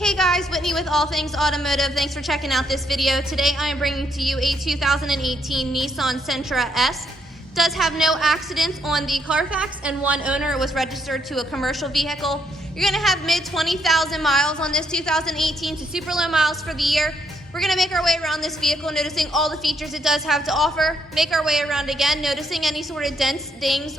Hey guys, Whitney with All Things Automotive. Thanks for checking out this video. Today I am bringing to you a 2018 Nissan Sentra S. Does have no accidents on the CARFAX and one owner. It was registered to a commercial vehicle. You're gonna have mid 20,000 miles on this 2018, so super low miles for the year. We're gonna make our way around this vehicle, noticing all the features it does have to offer. Make our way around again, noticing any sort of dents, dings,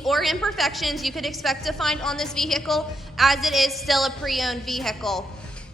or imperfections you could expect to find on this vehicle, as it is still a pre-owned vehicle.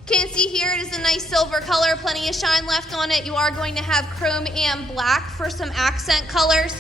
Can see here it is a nice silver color, plenty of shine left on it. You are going to have chrome and black for some accent colors.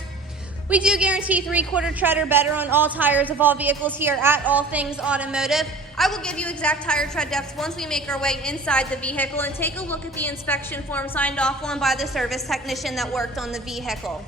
We do guarantee 3/4 tread or better on all tires of all vehicles here at All Things Automotive. I will give you exact tire tread depths once we make our way inside the vehicle and take a look at the inspection form signed off on by the service technician that worked on the vehicle.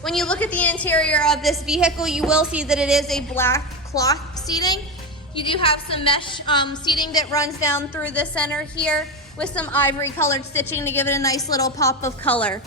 When you look at the interior of this vehicle, you will see that it is a black cloth seating. You do have some mesh seating that runs down through the center here with some ivory colored stitching to give it a nice little pop of color.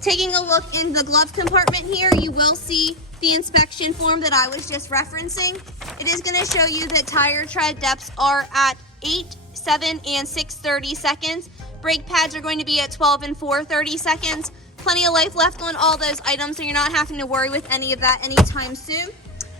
Taking a look in the glove compartment here, you will see the inspection form that I was just referencing. It is going to show you that tire tread depths are at 8, 7, and 6/30 seconds. Brake pads are going to be at 12 and 4/30 seconds. Plenty of life left on all those items, so you're not having to worry with any of that anytime soon.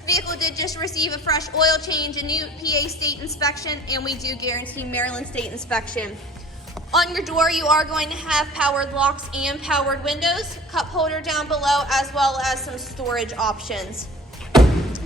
The vehicle did just receive a fresh oil change, a new PA state inspection, and we do guarantee Maryland state inspection. On your door, you are going to have powered locks and powered windows, cup holder down below, as well as some storage options.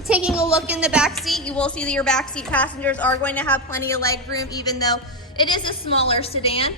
Taking a look in the back seat, you will see that your back seat passengers are going to have plenty of leg room, even though it is a smaller sedan.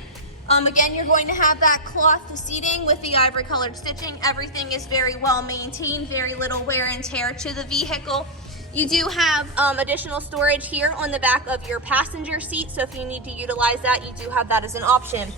Again, you're going to have that cloth seating with the ivory colored stitching. Everything is very well maintained, very little wear and tear to the vehicle. You do have additional storage here on the back of your passenger seat, so if you need to utilize that, you do have that as an option.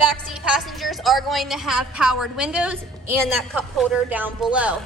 Back seat passengers are going to have powered windows and that cup holder down below.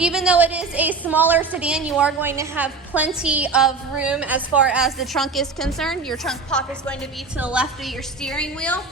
Even though it is a smaller sedan, you are going to have plenty of room as far as the trunk is concerned. Your trunk pocket is going to be to the left of your steering wheel.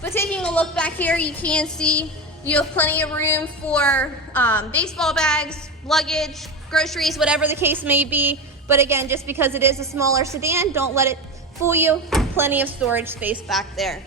But taking a look back here, you can see you have plenty of room for baseball bags, luggage, groceries, whatever the case may be. But again, just because it is a smaller sedan, don't let it fool you. Plenty of storage space back there.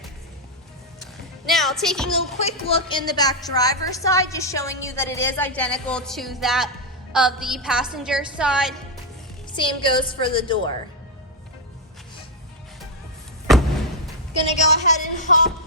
Now, taking a quick look in the back driver's side, just showing you that it is identical to that of the passenger side. Same goes for the door. Gonna go ahead and hop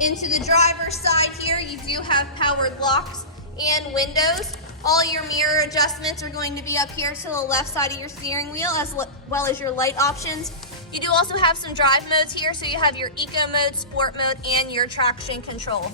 into the driver's side here. You do have powered locks and windows. All your mirror adjustments are going to be up here to the left side of your steering wheel, as well as your light options. You do also have some drive modes here, so you have your eco mode, sport mode, and your traction control.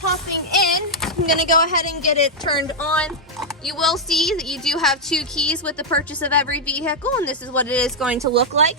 Hopping in, I'm gonna go ahead and get it turned on. You will see that you do have 2 keys with the purchase of every vehicle, and this is what it is going to look like.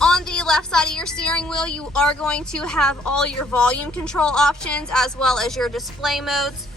On the left side of your steering wheel, you are going to have all your volume control options as well as your display modes.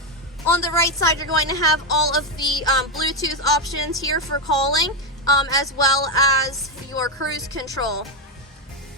On the right side, you're going to have all of the Bluetooth options here for calling, as well as your cruise control.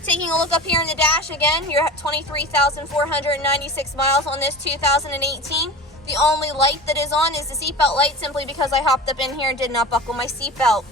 Taking a look up here in the dash, again, you're at 23,496 miles on this 2018. The only light that is on is the seatbelt light, simply because I hopped up in here and did not buckle my seatbelt.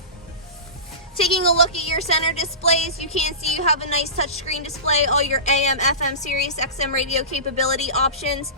Taking a look at your center displays, you can see you have a nice touchscreen display, all your AM, FM, Sirius XM radio capability options.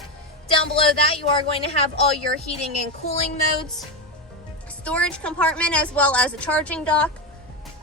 Down below that, you are going to have all your heating and cooling modes, storage compartment, as well as a charging dock,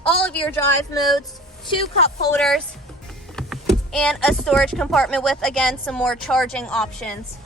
all of your drive modes, 2 cup holders, and a storage compartment with, again, some more charging options.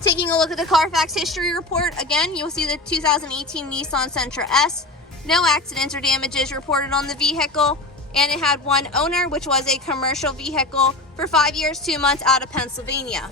Taking a look at the CARFAX history report, again, you'll see the 2018 Nissan Sentra S. No accidents or damages reported on the vehicle, and it had one owner, which was a commercial vehicle, for 5 years, 2 months out of Pennsylvania.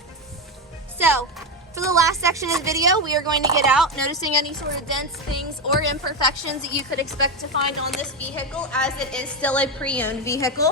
So, for the last section of the video, we are going to get out, noticing any sort of dents, things, or imperfections that you could expect to find on this vehicle, as it is still a pre-owned vehicle.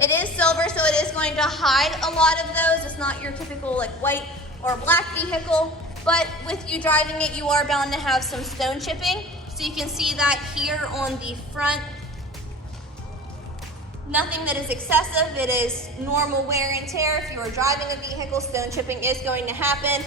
It is silver, so it is going to hide a lot of those. It's not your typical like white or black vehicle, but with you driving it, you are bound to have some stone chipping. So you can see that here on the front. Nothing that is excessive. It is normal wear and tear. If you are driving a vehicle, stone chipping is going to happen.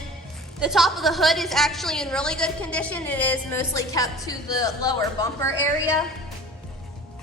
The top of the hood is actually in really good condition. It is mostly kept to the lower bumper area.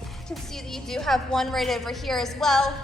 You can see that you do have one right over here as well.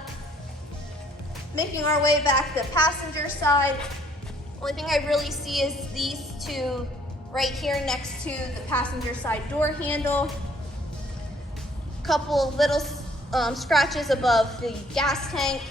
Making our way back to the passenger side. Only thing I really see is these two right here next to the passenger side door handle. Couple little scratches above the gas tank.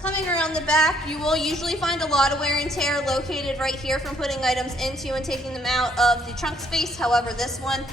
Coming around the back, you will usually find a lot of wear and tear located right here from putting items into and taking them out of the trunk space. However, this one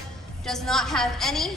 does not have any.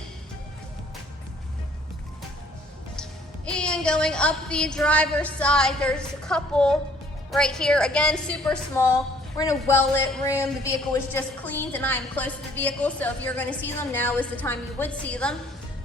And going up the driver's side, there's a couple right here. Again, super small. We're in a well-lit room. The vehicle was just cleaned and I am close to the vehicle, so if you're going to see them, now is the time you would see them.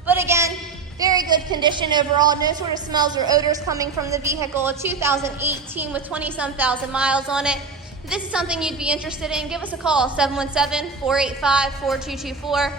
But again, very good condition overall. No sort of smells or odors coming from the vehicle. A 2018 with 20-some thousand miles on it. If this is something you'd be interested in, give us a call, 717-485-4224.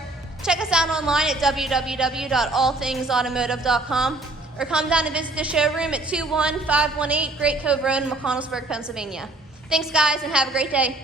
Check us out online at www.allthingsautomotive.com or come down and visit the showroom at 21518 Great Cove Road in McConnellsburg, Pennsylvania. Thanks, guys, and have a great day.